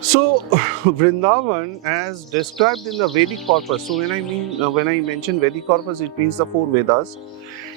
So, Vrindavan, as described in the Vedic corpus. So, when I mention Vedic corpus, it means the four Vedas.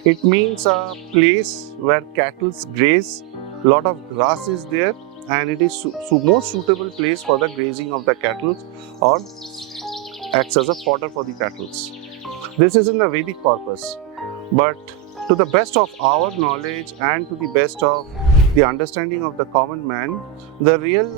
It means a place where cattle graze. Lot of grass is there, and it is most suitable place for the grazing of the cattle, or acts as a fodder for the cattle. This is in the Vedic corpus. But to the best of our knowledge and to the best of the understanding of the common man, the real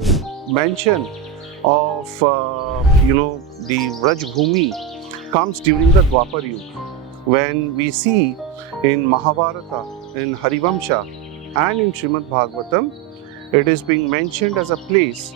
mention of the Vraj Bhumi comes during the Dwapar Yuga, when we see in Mahabharata, in Harivamsha, and in Srimad Bhagavatam, it is being mentioned as a place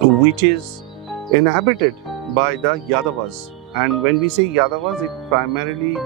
which is inhabited by the Yadavas. And when we say Yadavas, it primarily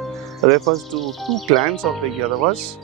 refers to two clans of the Yadavas.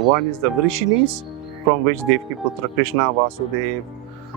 One is the Vrishinis, from which Devaki Putra Krishna, Vasudev,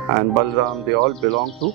and Balram, they all belong to.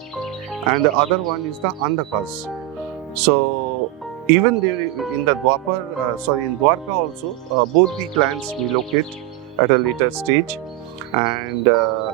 And the other one is the Andhakas. So, even there in the in Dwarka also, both the clans relocate at a later stage. And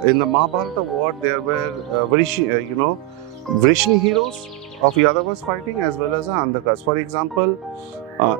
in the Mahabharata war, there were Vrishni heroes of Yadavas fighting as well as the Andhakas. For example,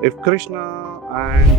if Krishna and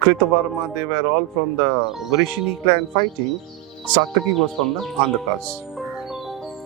Kritavarma, they were all from the Vrishni clan fighting, Satyaki was from the Andhakas.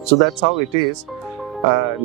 So that's how it is.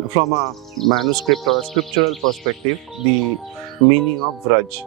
From a manuscript or a scriptural perspective, the meaning of Vraj.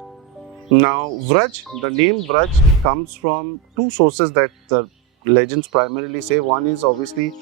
Now, Vraj, the name Vraj comes from two sources that the legends primarily say. One is obviously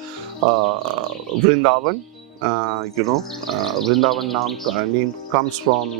Vrindavan. Vrindavan name comes from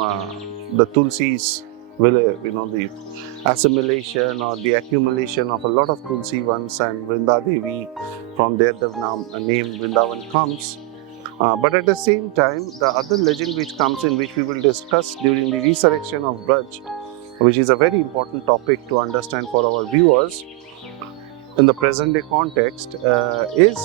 the Tulsi's, the assimilation or the accumulation of a lot of Tulsi ones, and Vrinda Devi, from there the name Vrindavan comes. But at the same time, the other legend which comes in, which we will discuss during the resurrection of Braj, which is a very important topic to understand for our viewers in the present day context, is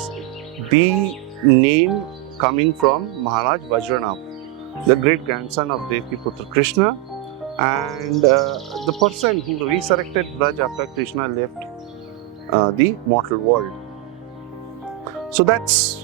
the name coming from Maharaj Vajranath, the great grandson of Devaki Putra Krishna, and the person who resurrected Braj after Krishna left the mortal world. So that's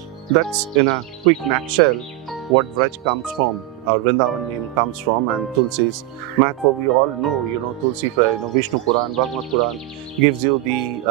in a quick nutshell what Vraj comes from, or Vrindavan name comes from, and Tulsi's Mahatma we all know. Tulsi, Vishnu Puran, Bhagavad Puran gives you the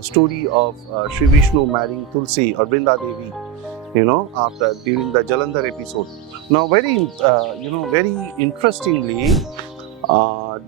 story of Sri Vishnu marrying Tulsi or Vrinda Devi, during the Jalandhar episode. Now, very interestingly,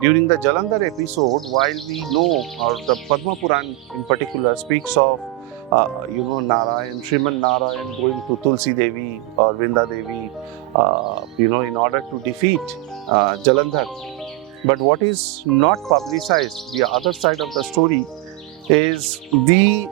during the Jalandhar episode, while we know, or the Padma Puran in particular speaks of Narayan, Sriman Narayan going to Tulsi Devi or Vrinda Devi, in order to defeat Jalandhar. But what is not publicized, the other side of the story, is the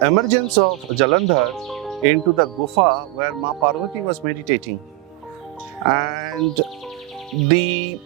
emergence of Jalandhar into the gufa where Ma Parvati was meditating. And the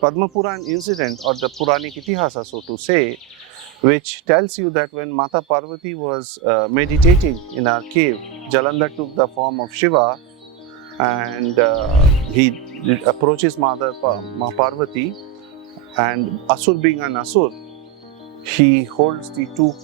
Padma Puran incident, or the Puranic Itihasa, so to say, which tells you that when Mata Parvati was meditating in her cave, Jalandhar took the form of Shiva, and he approaches Ma Parvati, and Asur being an Asur, he holds the two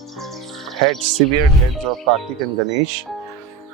severed heads of Kartik and Ganesh,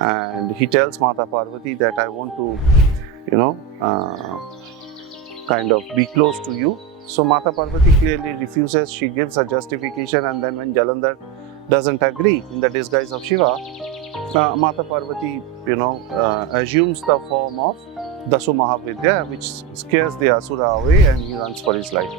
and he tells Mata Parvati that I want to, kind of be close to you. So Mata Parvati clearly refuses. She gives a justification, and then when Jalandhar doesn't agree in the disguise of Shiva, Mata Parvati, assumes the form of Dasu Mahavidya, which scares the Asura away, and he runs for his life.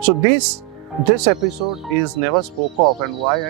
So this episode is never spoke of, and why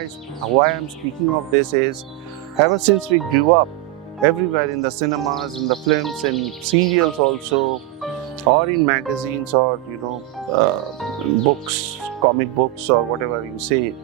I'm speaking of this is, ever since we grew up, everywhere in the cinemas, in the films, in serials also, or in magazines, or books, comic books, or whatever you say,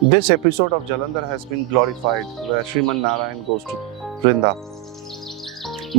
this episode of Jalandhar has been glorified, where Sriman Narayan goes to Vrinda.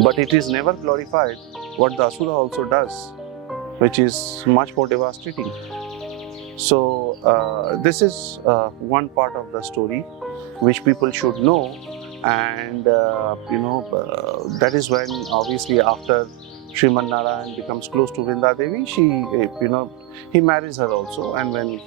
But it is never glorified what the Asura also does, which is much more devastating. So this is one part of the story which people should know, and that is when, obviously, after Sriman Narayan becomes close to Vrinda Devi, he marries her also, and when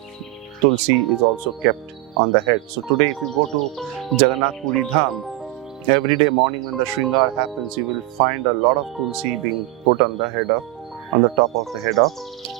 Tulsi is also kept on the head. So today, if you go to Jagannath Puri Dham, every day morning when the Shringar happens, you will find a lot of tulsi being put on the top of the head of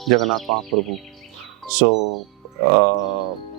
Jagannath Mahaprabhu. So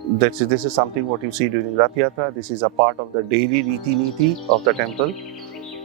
this is something what you see during Rath Yatra. This is a part of the daily Riti Niti of the temple.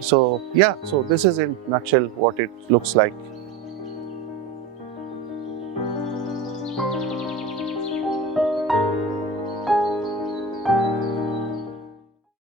So yeah, so this is in nutshell what it looks like.